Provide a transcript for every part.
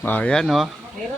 Oh, yan oh.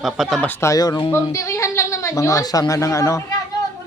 Papatabas tayo nung Boundarihan lang naman mga yun. sanga ng ano,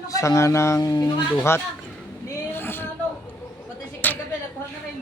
sanga ng duhat. Hindi yung mga ano, pati si Kay Gabi, nakuha na rin.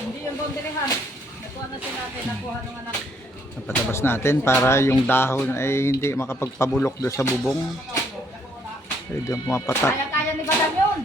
Hindi yung boundarihan. Nakuha na si natin, nakuha ng anak. Papatabas natin para yung dahon ay hindi makapagpabulok doon sa bubong. Pwede yung pumapatak. Kaya ni Badang yun.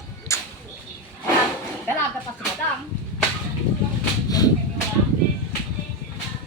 Dalaga pa si Badang.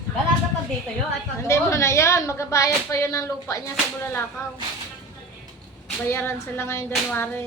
Dalaga pa dito yun. Hindi mo na yan. Magabayad pa yun ng lupa niya sa Bulalakaw. Bayaran sila ngayong January.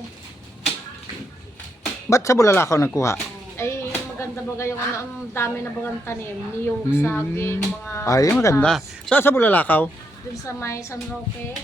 Ba't sa Bulalakaw nagkuha? Ay, maganda ba yung ano, ang dami na bagang tanim. Niyog, saging, mga... Ay, maganda. Sa Bulalakaw? Dun sa may San Roque.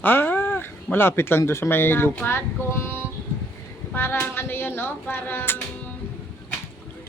Ah, malapit lang doon sa may lupa. Lapad kung parang ano yun, oh, parang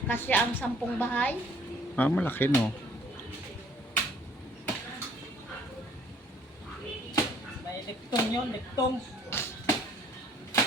kasya ang 10 bahay. Ah, malaki no. May liktong yun, liktong.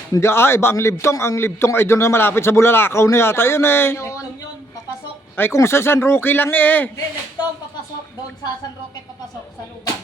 Hindi, iba ang libtong. Ang libtong ay doon na malapit sa Bulalakaw na yata yun eh. Liktong yun, papasok. Ay kung sa San Roque lang eh. Hindi, liktong, papasok. Doon sa San Roque, papasok sa lugar.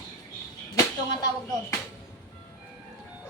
Liktong ang tawag doon.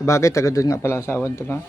Bagay, taga doon nga pala asawan to na.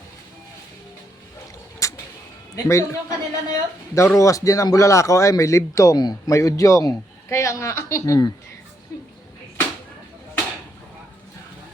Liktong May- yung kanila na yun. Daw ruwas din ang Bulalakaw ay may libtong, may udyong. Kaya nga. Hmm.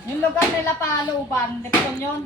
Yung lugar nila Paluban, liktong yun.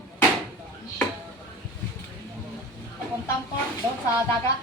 Papuntang po, doon sa dagat.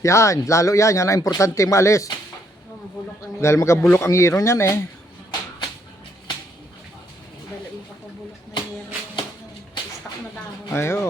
Yan, lalo yan. Yan ang importante maalis. Bulok ang Dahil magabulok ang hero niyan eh. dala ipapabulok na yero. Stock na dahon. Ayo.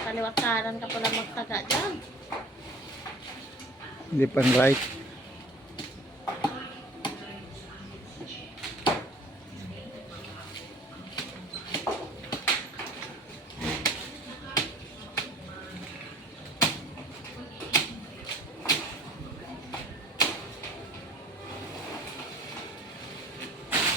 Kaliwat kanan ka pala magtaga dyan. Hindi pa right.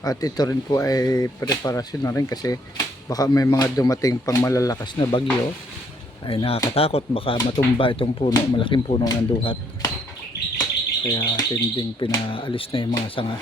At ito rin po ay preparasyon na rin kasi baka may mga dumating pang malalakas na bagyo ay nakakatakot, baka matumba itong puno, malaking puno ng duhat, kaya atin din pinaalis na yung mga sanga.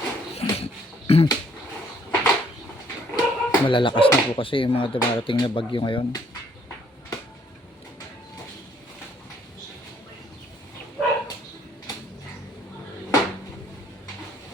Malalakas na po kasi yung mga dumarating na bagyo ngayon.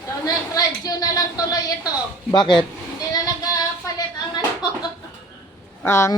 So, nag-radio na lang tuloy ito. Bakit? Hindi na nagpalit ang ano. Ang